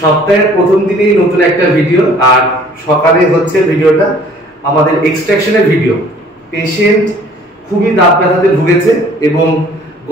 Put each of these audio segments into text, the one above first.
সপ্তাহের প্রথম দিনেই নতুন একটা ভিডিও, আর সকালে হচ্ছে ভিডিওটা আমাদের এক্সট্রাকশনের ভিডিও। পেশেন্ট খুবই দাঁত ব্যথাতে ভুগেছে এবং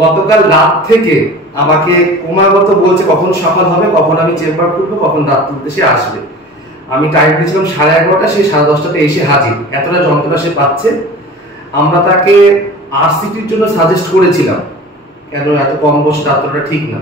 গতকাল রাত থেকে আমাকে ক্রমাগত বলছে কখন সকাল হবে, কখন আমি চেম্বার খুলবো, কখন দাঁত তুলতে সে আসবে। আমি টাইম দিয়েছিলাম 11:30, সে 10:30টাতে এসে হাজির। এতটা যন্ত্রণা সে পাচ্ছে। আমরা তাকে আরসিটির জন্য সাজেস্ট করেছিলাম, কেন এত কম বয়সে দাঁত তোলাটা ঠিক না।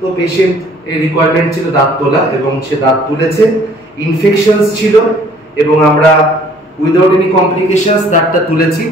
তো পেশেন্ট এর রিকোয়ারমেন্ট ছিল দাঁত তোলা এবং সে দাঁত তুলেছে। ইনফেকশনস ছিল এবং আমরা উইদাউট এনি কমপ্লিকেশনস দাঁতটা তুলেছি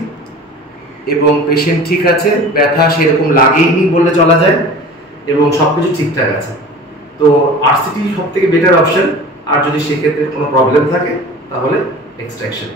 এবং পেশেন্ট ঠিক আছে, ব্যথা সেরকম লাগেইনি বললে চলা যায় এবং সবকিছু ঠিকঠাক আছে। তো আরসিটি সব থেকে বেটার অপশন। আর যদি সেক্ষেত্রে কোনো প্রবলেম থাকে তাহলে এক্সট্রাকশন।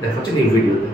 দেখা হচ্ছে নিউ ভিডিওতে।